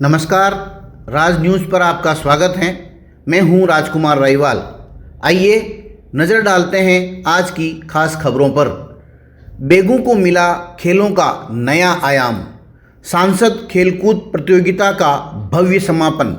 नमस्कार, राज न्यूज़ पर आपका स्वागत है। मैं हूं राजकुमार रायवाल। आइए नज़र डालते हैं आज की खास खबरों पर। बेगू को मिला खेलों का नया आयाम, सांसद खेलकूद प्रतियोगिता का भव्य समापन।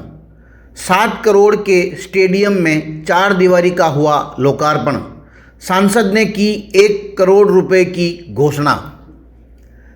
7 करोड़ के स्टेडियम में 4 दीवारी का हुआ लोकार्पण। सांसद ने की 1 करोड़ रुपए की घोषणा।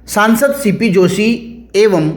सांसद सीपी जोशी एवं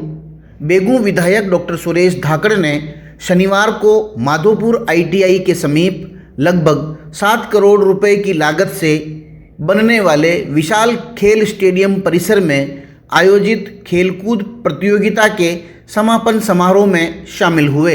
बेगू विधायक डॉक्टर सुरेश धाकड़ ने शनिवार को माधोपुर आईटीआई के समीप लगभग 7 करोड़ रुपए की लागत से बनने वाले विशाल खेल स्टेडियम परिसर में आयोजित खेलकूद प्रतियोगिता के समापन समारोह में शामिल हुए।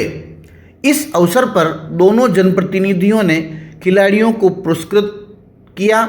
इस अवसर पर दोनों जनप्रतिनिधियों ने खिलाड़ियों को पुरस्कृत किया,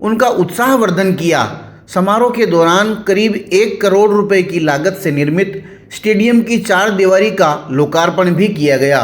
उनका उत्साहवर्धन किया। समारोह के दौरान करीब 1 करोड़ रुपए की लागत से निर्मित स्टेडियम की 4 दीवारी का लोकार्पण भी किया गया।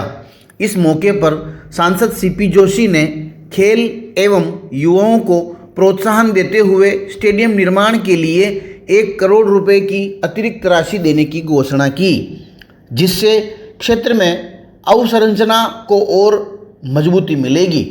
इस मौके पर सांसद सीपी जोशी ने खेल एवं युवाओं को प्रोत्साहन देते हुए स्टेडियम निर्माण के लिए 1 करोड़ रुपए की अतिरिक्त राशि देने की घोषणा की, जिससे क्षेत्र में अवसंरचना को और मजबूती मिलेगी।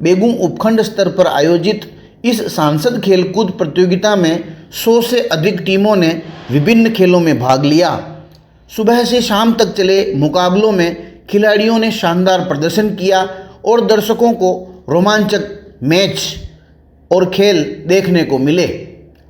बेगू उपखंड स्तर पर आयोजित इस सांसद खेलकूद प्रतियोगिता में 100 से अधिक टीमों ने विभिन्न खेलों में भाग लिया। सुबह से शाम तक चले मुकाबलों में खिलाड़ियों ने शानदार प्रदर्शन किया और दर्शकों को रोमांचक मैच और खेल देखने को मिले।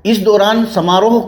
इस दौरान समारोह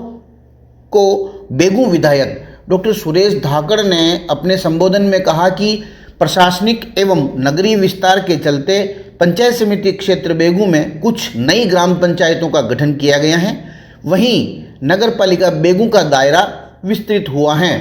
को बेगू विधायक डॉक्टर सुरेश धाकड़ ने अपने संबोधन में कहा कि प्रशासनिक एवं नगरीय विस्तार के चलते पंचायत समिति क्षेत्र बेगू में कुछ नई ग्राम पंचायतों का गठन किया गया है। वहीं नगर पालिका बेगू का दायरा विस्तृत हुआ है।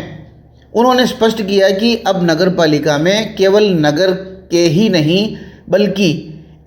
उन्होंने स्पष्ट किया कि अब नगर पालिका में केवल नगर के ही नहीं बल्कि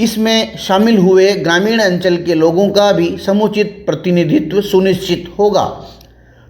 इसमें शामिल हुए ग्रामीण अंचल के लोगों का भी समुचित प्रतिनिधित्व सुनिश्चित होगा।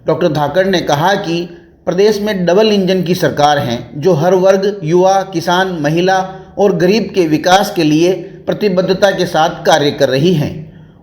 डॉक्टर धाकड़ ने कहा कि प्रदेश में डबल इंजन की सरकार है, जो हर वर्ग, युवा, किसान, महिला और गरीब के विकास के लिए प्रतिबद्धता के साथ कार्य कर रही है।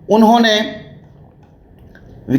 उन्होंने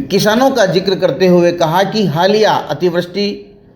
किसानों का जिक्र करते हुए कहा कि हालिया अतिवृष्टि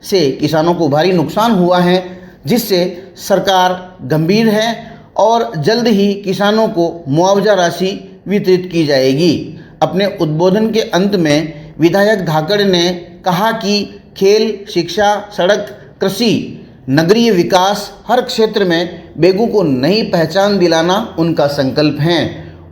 से किसानों को भारी नुकसान हुआ है, जिससे सरकार गंभीर है और जल्द ही किसानों को मुआवजा राशि वितरित की जाएगी। अपने उद्बोधन के अंत में विधायक धाकड़ ने कहा कि खेल, शिक्षा, सड़क, कृषि, नगरीय विकास, हर क्षेत्र में बेगू को नई पहचान दिलाना उनका संकल्प है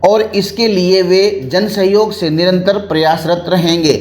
और इसके लिए वे जन सहयोग से निरंतर प्रयासरत रहेंगे।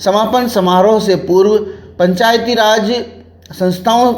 समापन समारोह से पूर्व पंचायती राज संस्थाओं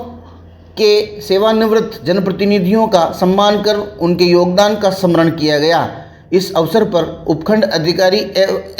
के सेवानिवृत्त जनप्रतिनिधियों का सम्मान कर उनके योगदान का स्मरण किया गया। इस अवसर पर उपखंड अधिकारी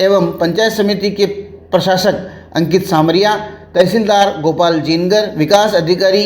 एवं पंचायत समिति के प्रशासक अंकित सामरिया, तहसीलदार गोपाल जीनगर, विकास अधिकारी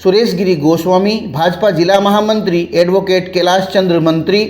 सुरेश गिरी गोस्वामी, भाजपा जिला महामंत्री एडवोकेट कैलाश चंद्र मंत्री,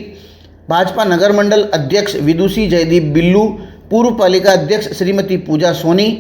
भाजपा नगर मंडल अध्यक्ष विदुषी जयदीप बिल्लू, पूर्व पालिका अध्यक्ष श्रीमती पूजा सोनी,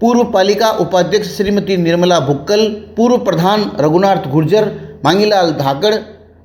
पूर्व पालिका उपाध्यक्ष श्रीमती निर्मला भुक्कल, पूर्व प्रधान रघुनाथ गुर्जर, मांगीलाल धाकड़,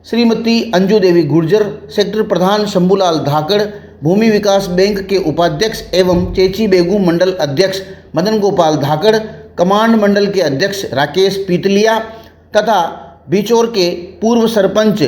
श्रीमती अंजू देवी गुर्जर, सेक्टर प्रधान शंभूलाल धाकड़, भूमि विकास बैंक के उपाध्यक्ष एवं चेची बेगू मंडल अध्यक्ष मदन गोपाल धाकड़, कमांड मंडल के अध्यक्ष राकेश पीतलिया तथा बिचौर के पूर्व सरपंच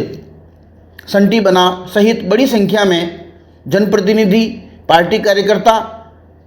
संटी बना सहित बड़ी संख्या में जनप्रतिनिधि, पार्टी कार्यकर्ता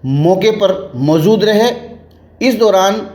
मौके पर मौजूद रहे। इस दौरान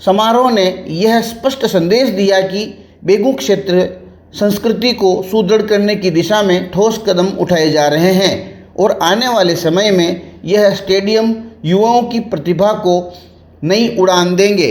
समारोह ने यह स्पष्ट संदेश दिया कि बेगू क्षेत्र संस्कृति को सुदृढ़ करने की दिशा में ठोस कदम उठाए जा रहे हैं और आने वाले समय में यह स्टेडियम युवाओं की प्रतिभा को नई उड़ान देंगे।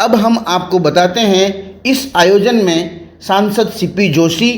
अब हम आपको बताते हैं इस आयोजन में सांसद सीपी जोशी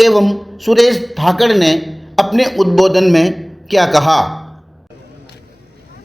एवं सुरेश धाकड़ ने अपने उद्बोधन में क्या कहा।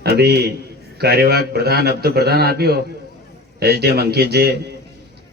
अभी कार्यवाहक प्रधान, अब तो प्रधान आप ही हो, एसडीएम अंकित जी,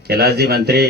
कैलाश जी मंत्री,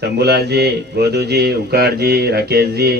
शंभूलाल जी, गोदू जी, ओंकार जी, राकेश जी,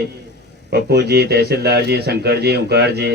पप्पू जी, तहसीलदार जी, शंकर जी, ओंकार जी,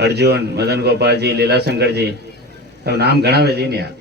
अर्जुन, मदन गोपाल जी, लीला शंकर जी, अब नाम घना है जी नहीं यार,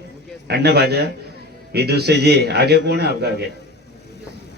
अन्ना भाजा, विदुषी जी, आगे कौन है आपका आगे,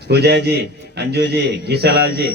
पूजा जी, अंजू जी, गीसालाल जी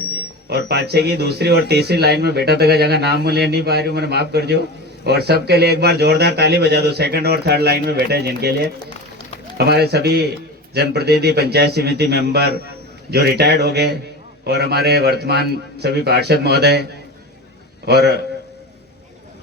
और 5-6 की दूसरी और तीसरी लाइन में बैठा था, जगह नाम ले नहीं पा रही हूँ, मैंने माफ कर दो। और सबके लिए एक बार जोरदार ताली बजा दो, सेकंड और थर्ड लाइन में बैठे हैं जिनके लिए। हमारे सभी जनप्रतिनिधि, पंचायत समिति मेंबर जो रिटायर्ड हो गए, और हमारे वर्तमान सभी पार्षद महोदय, और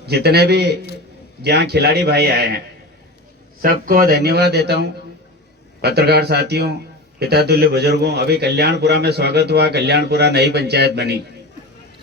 जितने भी यहाँ खिलाड़ी भाई आए हैं, सबको धन्यवाद देता हूँ। पत्रकार साथियों, पितातुल्य बुजुर्गों, अभी कल्याणपुरा में स्वागत हुआ, कल्याणपुरा नई पंचायत बनी,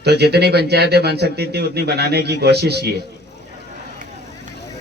तो जितनी पंचायतें बन सकती थी उतनी बनाने की कोशिश की।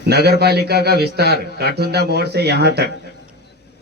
नगर पालिका का विस्तार काठुंदा मोड़ से यहाँ तक,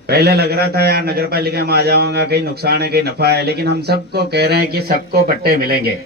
पहले लग रहा था यार नगर पालिका में आ जाऊंगा, कहीं नुकसान है कहीं नफा है, लेकिन हम सबको कह रहे हैं कि सबको पट्टे मिलेंगे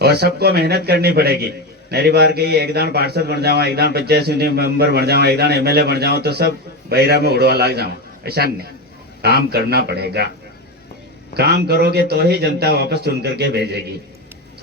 और सबको मेहनत करनी पड़ेगी। मेरी बार की एक दान पार्षद बन जाऊँ, एक दान पंचायत समिति मेंबर बन जाऊँ, एक दान एमएलए बन जाऊँ तो सब बहिरा में उड़वा लग जाऊँ, ऐसा नहीं। काम करना पड़ेगा, काम करोगे तो ही जनता वापस चुन करके भेजेगी।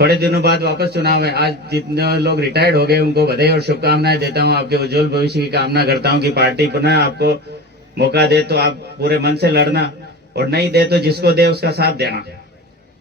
थोड़े दिनों बाद वापस चुनाव है। आज जितने लोग रिटायर्ड हो गए उनको बधाई और शुभकामनाएं देता हूँ। आपके उज्जवल भविष्य की कामना करता हूँ कि पार्टी पुनः आपको मौका दे तो आप पूरे मन से लड़ना, और नहीं दे तो जिसको दे उसका साथ देना,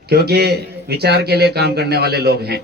क्योंकि विचार के लिए काम करने वाले लोग हैं।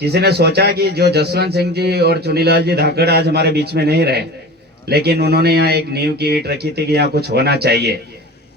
किसी ने सोचा कि जो जसवंत सिंह जी और चुनीलाल जी धाकड़ आज हमारे बीच में नहीं रहे, लेकिन उन्होंने यहाँ एक नींव की ईंट रखी थी कि यहाँ कुछ होना चाहिए,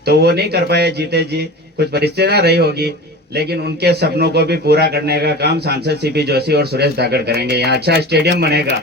तो वो नहीं कर पाए जीते जी, कुछ परिस्थितियां रही होगी, लेकिन उनके सपनों को भी पूरा करने का काम सांसद सीपी जोशी और सुरेश धाकड़ करेंगे। यहाँ अच्छा स्टेडियम बनेगा,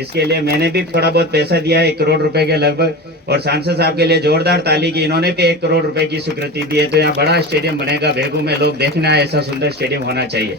इसके लिए मैंने भी थोड़ा बहुत पैसा दिया है, 1 करोड़ रुपए के लगभग, और सांसद साहब के लिए जोरदार ताली की, इन्होंने भी 1 करोड़ रुपए की स्वीकृति दी है। तो यहाँ बड़ा स्टेडियम बनेगा, बेगू में लोग देखना है, ऐसा सुंदर स्टेडियम होना चाहिए।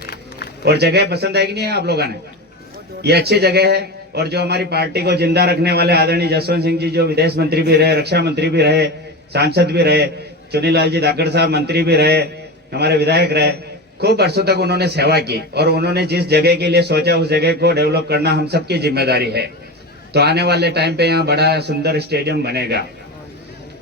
और जगह पसंद है कि नहीं है आप लोगों ने? ये अच्छी जगह है, और जो हमारी पार्टी को जिंदा रखने वाले आदरणीय जसवंत सिंह जी, जो विदेश मंत्री भी रहे, रक्षा मंत्री भी रहे, सांसद भी रहे, चुनीलाल जी धाकड़ साहब मंत्री भी रहे, हमारे विधायक रहे, खूब वर्षों तक उन्होंने सेवा की, और उन्होंने जिस जगह के लिए सोचा उस जगह को डेवलप करना हम सबकी जिम्मेदारी है। तो आने वाले टाइम पे यहाँ बड़ा सुंदर स्टेडियम बनेगा,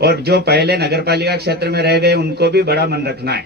और जो पहले नगर पालिका क्षेत्र में रह गए उनको भी बड़ा मन रखना है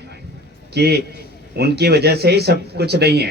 कि उनकी वजह से ही सब कुछ नहीं है।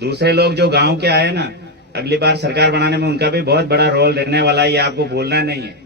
दूसरे लोग जो गांव के आए ना, अगली बार सरकार बनाने में उनका भी बहुत बड़ा रोल रहने वाला है, ये आपको भूलना नहीं है।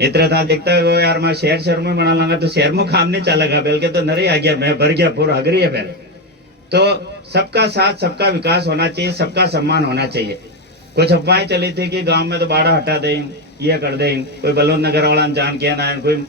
इतना था देखता है यार मैं शहर में बना लूंगा तो शहर में काम नहीं चलेगा, बल्कि तो नरे आ गया, मैं भर गया पूरा हगरी है पहले। तो सबका साथ, सबका विकास होना चाहिए, सबका सम्मान होना चाहिए। कुछ अफवाहें चली थी कि गांव में तो बाड़ा हटा दें, ये कर दें, कोई बलौन नगर वाला जान के ना, कोई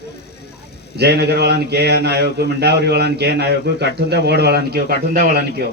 जयनगर वाला के ना आयो, कोई मंडावरी वाला के ना आयो, कोई काठुंदा बोर्ड वाला क्यों, काठुंदा वाला क्यों।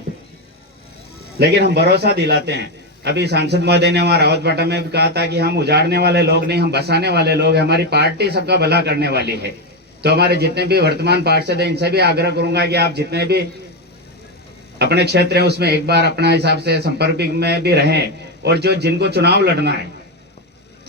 लेकिन हम भरोसा दिलाते हैं। अभी सांसद महोदय ने हमारा रावतबाटा में भी कहा था कि हम उजाड़ने वाले लोग नहीं, हम बसाने वाले लोग हैं, हमारी पार्टी सबका भला करने वाली है। तो हमारे जितने भी वर्तमान पार्षद हैं इनसे भी आग्रह करूंगा कि आप जितने भी अपने क्षेत्र है उसमें एक बार अपना हिसाब से संपर्क में भी रहें, और जो जिनको चुनाव लड़ना है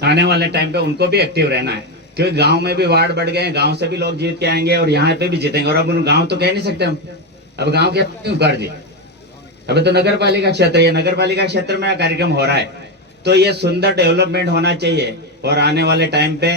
आने वाले टाइम पे उनको भी एक्टिव रहना है, क्योंकि गांव में भी वार्ड बढ़ गए, गांव से भी लोग जीत के आएंगे और यहाँ पे भी जीतेंगे। और अब उन गांव तो कह नहीं सकते हम, अब गांव के क्यों कर दी, अभी तो नगर पालिका क्षेत्र है, नगर पालिका क्षेत्र में कार्यक्रम हो रहा है। तो ये सुंदर डेवलपमेंट होना चाहिए, और आने वाले टाइम पे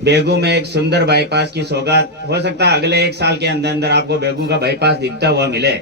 बेगू में एक सुंदर बाईपास की सौगात हो सकता है अगले 1 साल के अंदर अंदर आपको बेगू का बाईपास दिखता हुआ मिले,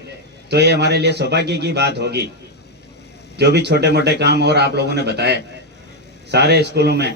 तो ये हमारे लिए सौभाग्य की बात होगी। जो भी छोटे मोटे काम और आप लोगों ने बताए, सारे स्कूलों में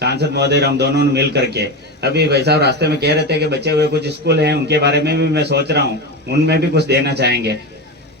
सांसद महोदय हम दोनों ने मिल करके, अभी भाई साहब रास्ते में कह रहे थे कि बचे हुए कुछ स्कूल हैं उनके बारे में भी मैं सोच रहा हूँ, उनमें भी कुछ देना चाहेंगे।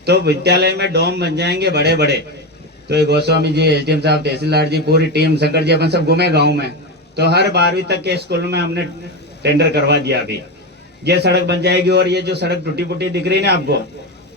तो विद्यालय में डोम बन जाएंगे बड़े बड़े। तो ये गोस्वामी जी, एसडीएम साहब, तहसीलदार जी, पूरी टीम, शंकर जी, अपन सब घूमे गाँव में, तो हर 12वीं तक के स्कूल में हमने टेंडर करवा दिया। अभी ये सड़क बन जाएगी, और ये जो सड़क टूटी फूटी दिख रही है ना आपको,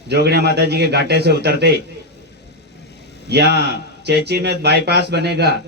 जोगड़िया माता जी के घाटे से उतरते, यहाँ चेची में बाईपास बनेगा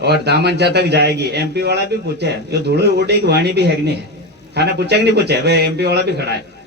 और दामनचा तक जाएगी। एमपी वाला भी पूछे, ये धूड़े उड़े की वाणी भी है कि नहीं है, खाना पूछे कि नहीं पूछे, भाई एमपी वाला भी खड़ा है।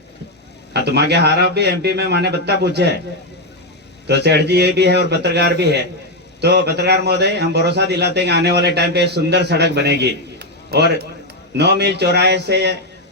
हाँ, तो मांगे हारा भी एमपी में माने बत्ता पूछे, तो सेठ जी ये भी है और पत्रकार भी है। तो पत्रकार महोदय, हम भरोसा दिलाते हैं आने वाले टाइम पे सुंदर सड़क बनेगी, और 9 मील चौराहे से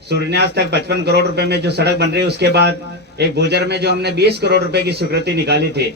सूर्यन्यास तक 55 करोड़ रुपए में जो सड़क बन रही है, उसके बाद एक गुजर में जो हमने 20 करोड़ रुपए की स्वीकृति निकाली थी,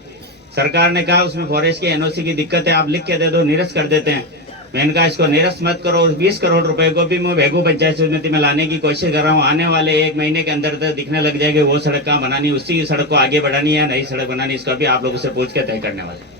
सरकार ने कहा उसमें फॉरेस्ट की एनओसी की दिक्कत है, आप लिख के दे दो, निरस्त कर देते हैं। मैंने कहा इसको निरस्त मत करो, उस 20 करोड़ रुपए को भी मैं बेगू पंचायत समिति में लाने की कोशिश कर रहा हूँ। आने वाले 1 महीने के अंदर तक दिखने लग जाएगी वो सड़क कहाँ बनानी, उसी सड़क को आगे बढ़ानी है, नई सड़क बनानी, इसका भी आप लोगों से पूछ के तय करने वाले।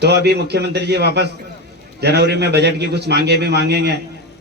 तो अभी मुख्यमंत्री जी वापस जनवरी में बजट की कुछ मांगे भी मांगेंगे,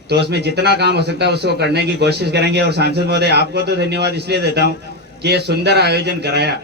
तो उसमें जितना काम हो सकता है उसको करने की कोशिश करेंगे। और सांसद महोदय, आपको तो धन्यवाद इसलिए देता हूँ कि ये सुंदर आयोजन कराया,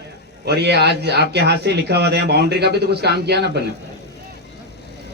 और ये आज आपके हाथ से लिखा हुआ था, बाउंड्री का भी तो कुछ काम किया ना अपन ने,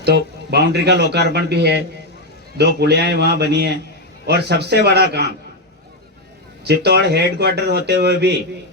तो बाउंड्री का लोकार्पण भी है, 2 पुलियाएं वहां बनी है। और सबसे बड़ा काम, चित्तौड़ हेडक्वार्टर होते हुए भी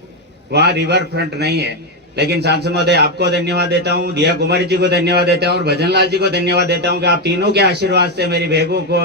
वहां रिवर फ्रंट नहीं है, लेकिन सांसद महोदय आपको धन्यवाद देता हूं, दिया कुमारी जी को धन्यवाद देता हूं और भजन लाल जी को धन्यवाद देता हूं कि आप तीनों के आशीर्वाद से मेरी बेगू को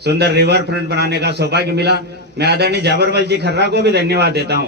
सुंदर रिवर फ्रंट बनाने का सौभाग्य मिला। मैं आदरणीय जाबरमल जी खर्रा को भी धन्यवाद देता हूं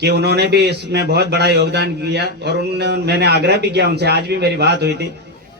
कि उन्होंने भी इसमें बहुत बड़ा योगदान किया और मैंने आग्रह भी किया उनसे, आज भी मेरी बात हुई थी,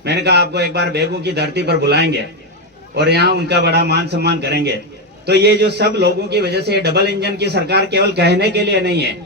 मैंने कहा आपको एक बार बेगू की धरती पर बुलाएंगे और यहाँ उनका बड़ा मान सम्मान करेंगे। तो ये जो सब लोगों की वजह से डबल इंजन की सरकार केवल कहने के लिए नहीं है,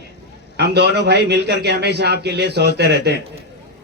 हम दोनों भाई मिलकर के हमेशा आपके लिए सोचते रहते हैं।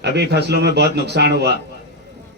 अभी फसलों में बहुत नुकसान हुआ,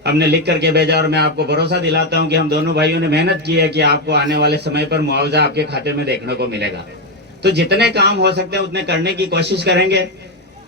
हमने लिख करके भेजा और मैं आपको भरोसा दिलाता हूं कि हम दोनों भाइयों ने मेहनत की है कि आपको आने वाले समय पर मुआवजा आपके खाते में देखने को मिलेगा। तो जितने काम हो सकते हैं उतने करने की कोशिश करेंगे।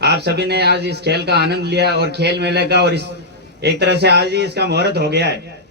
आप सभी ने आज इस खेल का आनंद लिया और खेल मेले का, और इस एक तरह से आज ही इसका मुहूर्त हो गया है,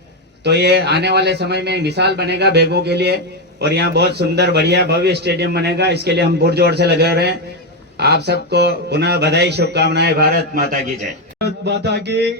तो ये आने वाले समय में मिसाल बनेगा बेगों के लिए और यहाँ बहुत सुंदर बढ़िया भव्य स्टेडियम बनेगा। इसके लिए हम पुरजोर से लगे रहे हैं। आप सबको पुनः बधाई, शुभकामनाएं। भारत माता की जय। भारत माता की,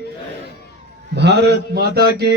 भारत माता की।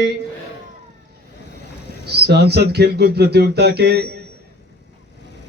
सांसद खेलकूद प्रतियोगिता के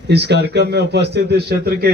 इस कार्यक्रम में उपस्थित इस क्षेत्र के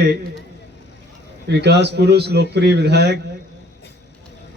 विकास पुरुष लोकप्रिय विधायक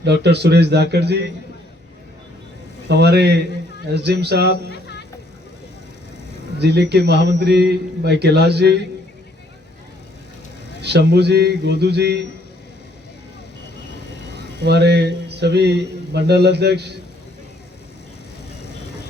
डॉक्टर सुरेश धाकड़ जी, हमारे एसडीएम साहब, जिले के महामंत्री भाई कैलाश जी, शंभू जी, गोदू जी, हमारे सभी मंडल अध्यक्ष,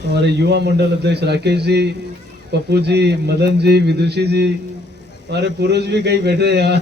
हमारे युवा मंडल अध्यक्ष राकेश जी, पप्पू जी, मदन जी, विदुषी जी, हमारे पुरुष भी कहीं बैठे हैं यहाँ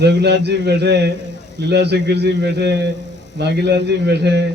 रघुनाथ जी बैठे हैं, लीला शंकर जी बैठे हैं, मांगीलाल जी बैठे हैं,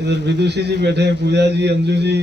इधर विदुषी जी बैठे हैं, पूजा जी, अंजू जी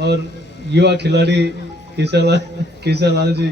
और युवा खिलाड़ी केसालाल जी,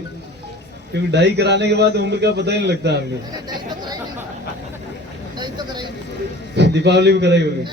क्योंकि डाई कराने के बाद उम्र का पता ही नहीं लगता हमको। दीपावली भी कराई होगी।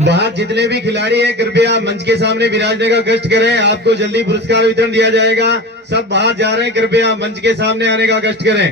बाहर जितने भी खिलाड़ी हैं कृपया मंच के सामने विराजने का कष्ट करें, आपको जल्दी पुरस्कार वितरण दिया जाएगा। सब बाहर जा रहे हैं, कृपया मंच के सामने आने का कष्ट करें।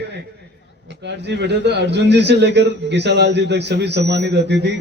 प्रकाश जी बैठे तो अर्जुन जी से लेकर किसालाल जी तक सभी सम्मानित अतिथि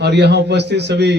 और यहाँ उपस्थित सभी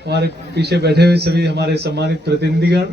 हमारे पीछे बैठे हुए सभी हमारे सम्मानित प्रतिनिधिगण,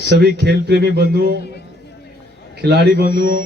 सभी खेल प्रेमी बंधुओं, खिलाड़ी बंधुओं,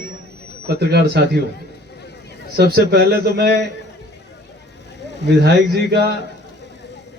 पत्रकार साथियों, सबसे पहले तो मैं विधायक जी का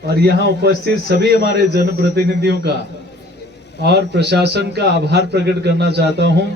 और यहाँ उपस्थित सभी हमारे जनप्रतिनिधियों का और प्रशासन का आभार प्रकट करना चाहता हूँ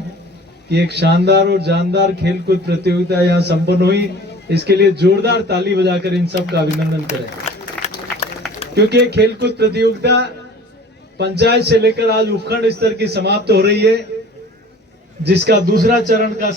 कि एक शानदार और जानदार खेलकूद प्रतियोगिता यहाँ संपन्न हुई। इसके लिए जोरदार ताली बजाकर इन सब का अभिनंदन करें, क्योंकि ये खेलकूद प्रतियोगिता पंचायत से लेकर आज उपखंड स्तर की समाप्त हो रही है, जिसका दूसरा चरण का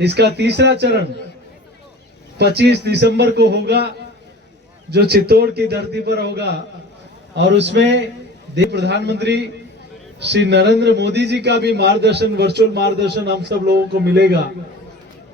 इसका तीसरा चरण 25 दिसंबर को होगा, जो चित्तौड़ की धरती पर होगा और उसमें देश प्रधानमंत्री श्री नरेंद्र मोदी जी का भी मार्गदर्शन, वर्चुअल मार्गदर्शन हम सब लोगों को मिलेगा।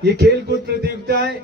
ये खेलकूद प्रतियोगिताएं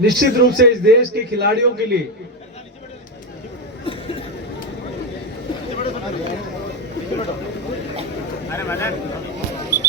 निश्चित रूप से इस देश के खिलाड़ियों के लिए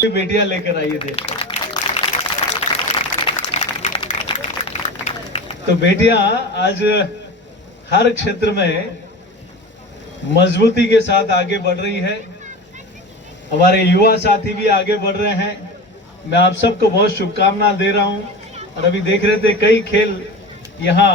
बेटियां लेकर आई है देश में। तो बेटियां आज हर क्षेत्र में मजबूती के साथ आगे बढ़ रही है। हमारे युवा साथी भी आगे बढ़ रहे हैं। मैं आप सबको बहुत शुभकामना दे रहा हूं। और अभी देख रहे थे कई खेल, यहाँ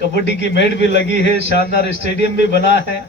कबड्डी की मैट भी लगी है, शानदार स्टेडियम भी बना है।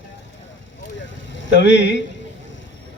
तभी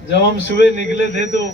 जब हम सुबह निकले थे तो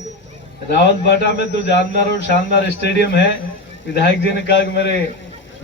रावत बाटा में तो जानदार और शानदार स्टेडियम है। विधायक जी ने कहा कि मेरे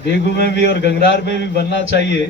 बेगू में भी और गंगरार में भी बनना चाहिए।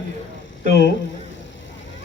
तो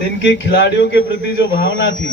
इनके खिलाड़ियों के प्रति जो भावना थी,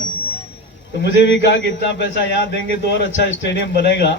तो मुझे भी कहा कि इतना पैसा यहाँ देंगे तो और अच्छा स्टेडियम बनेगा।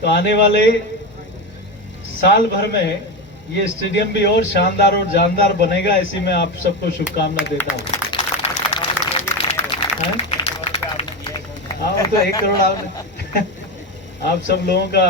तो आने वाले साल भर में ये स्टेडियम भी और शानदार और जानदार बनेगा। इसी में आप सबको शुभकामना देता हूँ। हाँ, तो 1 करोड़ आप सब लोगों का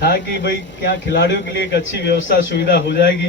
था कि भाई क्या खिलाड़ियों के लिए एक अच्छी व्यवस्था सुविधा हो जाएगी।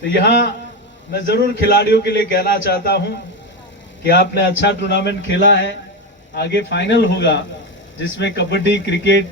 तो यहाँ मैं जरूर खिलाड़ियों के लिए कहना चाहता हूँ कि आपने अच्छा टूर्नामेंट खेला है, आगे फाइनल होगा, जिसमें कबड्डी, क्रिकेट,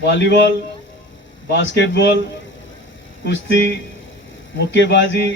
वॉलीबॉल, बास्केटबॉल, कुश्ती, मुक्केबाजी,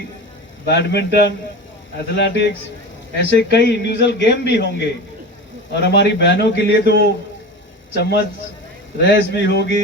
बैडमिंटन, एथलेटिक्स, ऐसे कई इंडिविजुअल गेम भी होंगे। और हमारी बहनों के लिए तो चम्मच रेस भी होगी,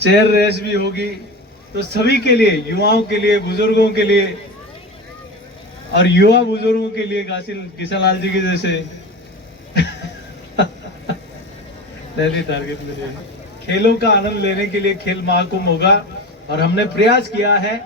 चेयर रेस भी होगी। तो सभी के लिए, युवाओं के लिए, बुजुर्गों के लिए और युवा बुजुर्गों के लिए किशन लाल जी के जैसे पहली टारगेट में खेलों का आनंद लेने के लिए खेल महाकुंभ होगा। और हमने प्रयास किया है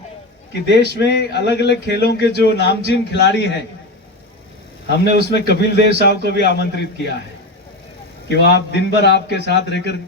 कि देश में अलग अलग खेलों के जो नामचीन खिलाड़ी हैं, हमने उसमें कपिल देव साहब को भी आमंत्रित किया है कि वो आप दिन भर आपके साथ रहकर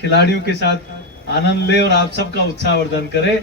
खिलाड़ियों के साथ आनंद ले और आप सबका उत्साहवर्धन करें।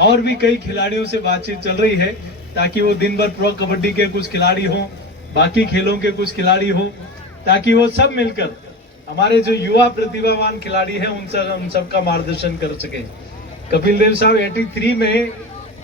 और भी कई खिलाड़ियों से बातचीत चल रही है ताकि वो दिन भर प्रो कबड्डी के कुछ खिलाड़ी हों, बाकी खेलों के कुछ खिलाड़ी हों, ताकि वो सब मिलकर हमारे जो युवा प्रतिभावान खिलाड़ी हैं उन सबका मार्गदर्शन कर सके। कपिल देव साहब 83 में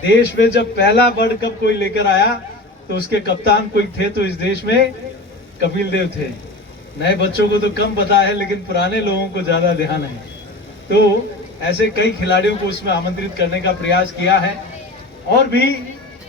देश में जब पहला वर्ल्ड कप कोई लेकर आया तो उसके कप्तान कोई थे तो इस देश में कपिल देव थे। नए बच्चों को तो कम पता है, लेकिन पुराने लोगों को ज्यादा ध्यान है। तो ऐसे कई खिलाड़ियों को उसमें आमंत्रित करने का प्रयास किया है। और भी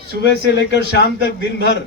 सुबह से लेकर शाम तक दिन भर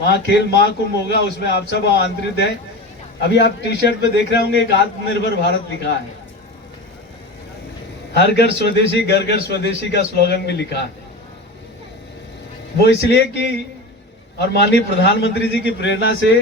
वहाँ खेल महाकुंभ होगा, उसमें आप सब आमंत्रित हैं। अभी आप टी शर्ट पे देख रहे होंगे एक आत्मनिर्भर भारत लिखा है, हर घर स्वदेशी घर घर स्वदेशी का स्लोगन भी लिखा है। वो इसलिए कि और माननीय प्रधानमंत्री जी की प्रेरणा से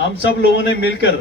हम सब लोगों ने मिलकर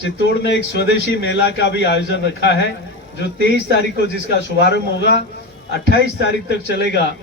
चित्तौड़ में एक स्वदेशी मेला का भी आयोजन रखा है, जो 23 तारीख को जिसका शुभारंभ होगा, 28 तारीख तक चलेगा।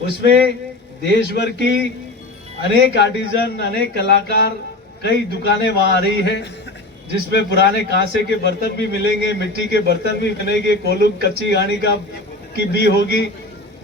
उसमें देश भर की अनेक आर्टिजन, अनेक कलाकार, कई दुकानें वहां आ रही है, जिसमें पुराने कांसे के बर्तन भी मिलेंगे, मिट्टी के बर्तन भी मिलेंगे, कोलुक कच्ची गानी की भी होगी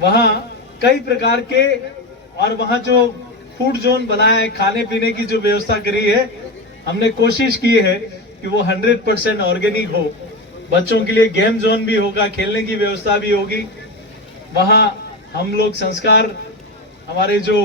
वहाँ, कई प्रकार के। और वहाँ जो फूड जोन बनाया है, खाने पीने की जो व्यवस्था करी है, हमने कोशिश की है कि वो 100% ऑर्गेनिक हो। बच्चों के लिए गेम जोन भी होगा, खेलने की व्यवस्था भी होगी। वहाँ हम लोग संस्कार, हमारे जो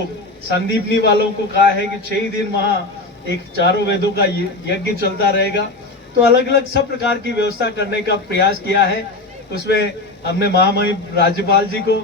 संदीपनी वालों को कहा है कि 6 दिन वहाँ एक चारों वेदों का यज्ञ चलता रहेगा। तो अलग अलग सब प्रकार की व्यवस्था करने का प्रयास किया है। उसमें हमने महामहिम राज्यपाल जी को,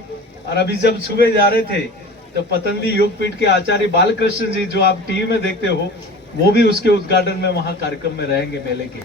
और अभी जब सुबह जा रहे थे तो पतंजलि योगपीठ के आचार्य बालकृष्ण जी, जो आप टीवी में देखते हो, वो भी उसके उद्घाटन में वहां कार्यक्रम में रहेंगे मेले के।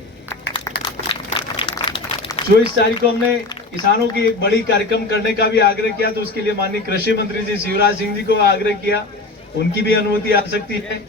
24 तारीख को हमने किसानों की एक बड़ी कार्यक्रम करने का भी आग्रह किया, तो उसके लिए माननीय कृषि मंत्री जी शिवराज सिंह जी को आग्रह किया, उनकी भी अनुमति आ सकती है।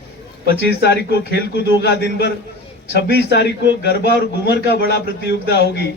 25 तारीख को खेलकूद होगा दिन भर। 26 तारीख को गरबा और घूमर का बड़ा प्रतियोगिता होगी,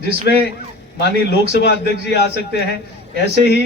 जिसमें माननीय लोकसभा अध्यक्ष जी आ सकते हैं। ऐसे ही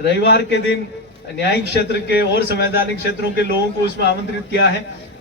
रविवार के दिन न्यायिक क्षेत्र के और संवैधानिक क्षेत्रों के लोगों को उसमें आमंत्रित किया है।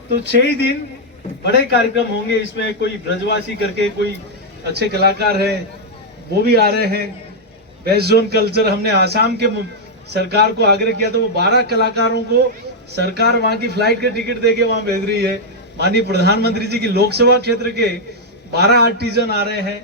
तो 6 दिन बड़े कार्यक्रम होंगे। इसमें कोई ब्रजवासी करके कोई अच्छे कलाकार हैं, वो भी आ रहे हैं। वेस्ट जोन कल्चर, हमने आसाम के सरकार को आग्रह किया, तो वो 12 कलाकारों को सरकार वहां की फ्लाइट के टिकट देके वहां भेज रही है। माननीय प्रधानमंत्री जी की लोकसभा क्षेत्र के 12 आर्टिजन आ रहे हैं,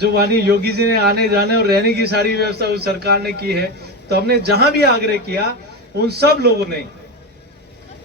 जो माननीय योगी जी ने आने जाने और रहने की सारी व्यवस्था उस सरकार ने की है। तो हमने जहां भी आग्रह किया, उन सब लोगों ने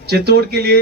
चित्तौड़ के लिए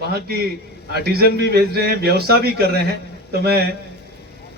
वहां की आर्टिजन भी भेज रहे हैं, व्यवस्था भी कर रहे हैं। तो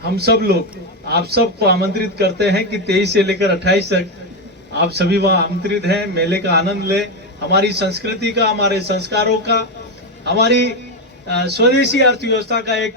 हम सब लोग आप सबको आमंत्रित करते हैं कि 23 से लेकर 28 तक आप सभी वहां आमंत्रित हैं, मेले का आनंद लें। हमारी संस्कृति का, हमारे संस्कारों का, हमारी स्वदेशी अर्थव्यवस्था का एक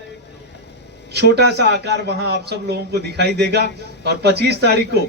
छोटा सा आकार वहां आप सब लोगों को दिखाई देगा। और 25 तारीख को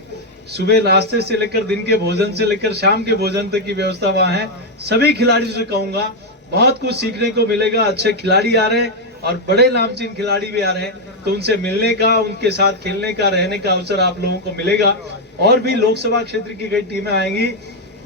सुबह नाश्ते से लेकर दिन के भोजन से लेकर शाम के भोजन तक की व्यवस्था वहां है। सभी खिलाड़ियों से कहूंगा, बहुत कुछ सीखने को मिलेगा। अच्छे खिलाड़ी आ रहे हैं और बड़े नामचीन खिलाड़ी भी आ रहे हैं, तो उनसे मिलने का, उनके साथ खेलने का, रहने का अवसर आप लोगों को मिलेगा। और भी लोकसभा क्षेत्र की कई टीमें आएंगी।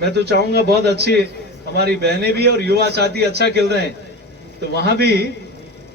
मैं तो चाहूंगा, बहुत अच्छी हमारी बहनें भी और युवा साथी अच्छा खेल रहे हैं, तो वहां भी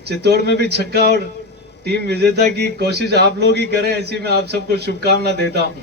चित्तौड़ में भी छक्का और टीम विजेता की कोशिश आप लोग ही करें, ऐसी मैं आप सबको शुभकामना देता हूं।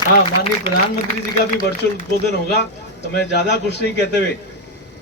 हाँ, माननीय प्रधानमंत्री जी का भी वर्चुअल उद्बोधन होगा, तो मैं ज्यादा कुछ नहीं कहते हुए,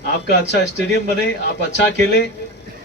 आपका अच्छा स्टेडियम बने, आप अच्छा खेले,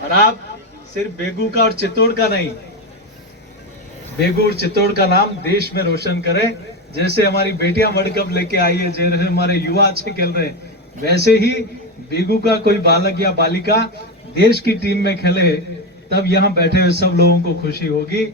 और आप सिर्फ बेगू का और चित्तौड़ का नहीं, बेगू और चित्तौड़ का नाम देश में रोशन करें। जैसे हमारी बेटियां वर्ल्ड कप लेके आई है, जैसे हमारे युवा अच्छे खेल रहे हैं, वैसे ही बेगू का कोई बालक या बालिका देश की टीम में खेले, तब यहाँ बैठे हुए सब लोगों को खुशी होगी,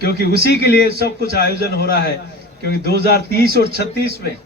क्योंकि उसी के लिए सब कुछ आयोजन हो रहा है। क्योंकि 2030 और 36 में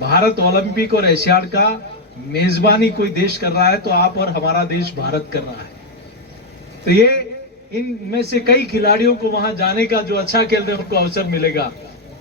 भारत ओलंपिक और एशियाड का मेजबानी कोई देश कर रहा है, तो आप और हमारा देश भारत कर रहा है। तो ये इनमें से कई खिलाड़ियों को वहां जाने का, जो अच्छा खेल रहे हैं उनको अवसर मिलेगा।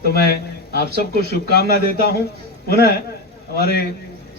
तो मैं आप सबको शुभकामना देता हूं। पुनः हमारे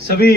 सभी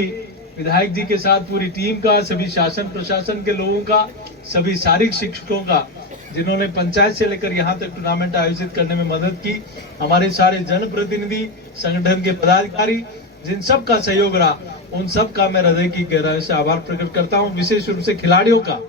विधायक जी के साथ पूरी टीम का, सभी शासन प्रशासन के लोगों का, सभी शारीरिक शिक्षकों का, जिन्होंने पंचायत से लेकर यहाँ तक टूर्नामेंट आयोजित करने में मदद की, हमारे सारे जनप्रतिनिधि, संगठन के पदाधिकारी, जिन सब का सहयोग रहा, उन सब का मैं हृदय की गहराई से आभार प्रकट करता हूँ। विशेष रूप से खिलाड़ियों का,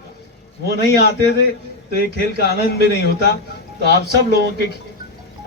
वो नहीं आते थे तो ये खेल का आनंद भी नहीं होता। तो आप सब लोगों के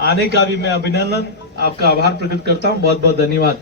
आने का भी मैं अभिनंदन, आपका आभार प्रकट करता हूँ। बहुत बहुत धन्यवाद।